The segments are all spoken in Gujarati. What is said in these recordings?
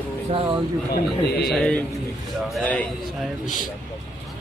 સદગુરુ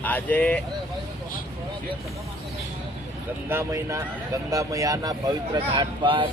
આજે ગંગા મૈયાના પવિત્ર ઘાટ પર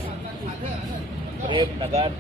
પ્રેમનગર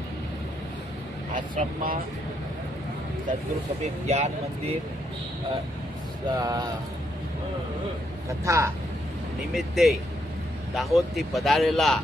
આશ્રમમાં સદગુરુ કબીર જ્ઞાન મંદિર કથા નિમિત્તે દાહોદથી પધારેલા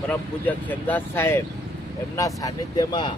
પરમ પૂજ્ય ખેમદાસ સાહેબ એમના સાનિધ્યમાં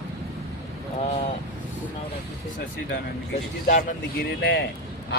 સચ્ચિદાનંદ ગિરીને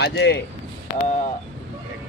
આજે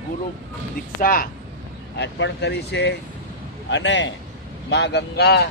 ગુરુ દીક્ષા અર્પણ કરી છે અને મા ગંગા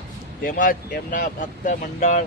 તેમજ એમના ભક્ત મંડળ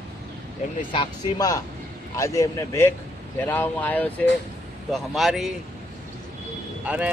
એમની સાક્ષીમાં આજે એમને ભેખ પહેરાવવામાં આવ્યો છે. તો અમારી અને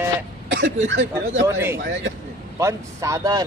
ભક્તોની પંચ સાદર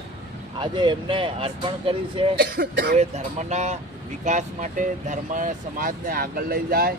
આજે એમને અર્પણ કરી છે. તો એ ધર્મના વિકાસ માટે ધર્મ સમાજને આગળ લઈ જાય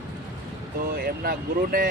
તો એમના ગુરુને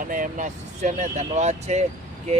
અને એમના શિષ્યને ધન્યવાદ છે કે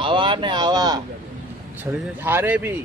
આવા ને આવા જ્યારે બી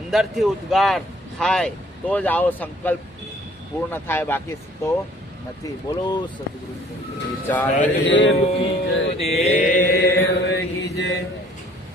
અંદરથી ઉદ્ગાર થાય તો જ આવો સંકલ્પ પૂર્ણ થાય, બાકી તો નથી. બોલો સદગુરુ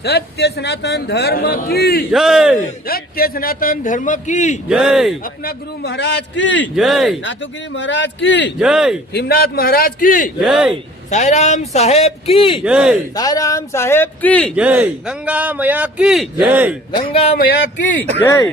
सत्य सनातन धर्म की जय, सत्य सनातन धर्म की जय, अपना गुरु महाराज की जय, नाथोगिरी महाराज की जय, हिमनाथ महाराज की जय, साईराम साहेब की जय, साईराम साहेब की जय, गंगा मैया की जय, गंगा मैया की जय.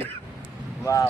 વાહ.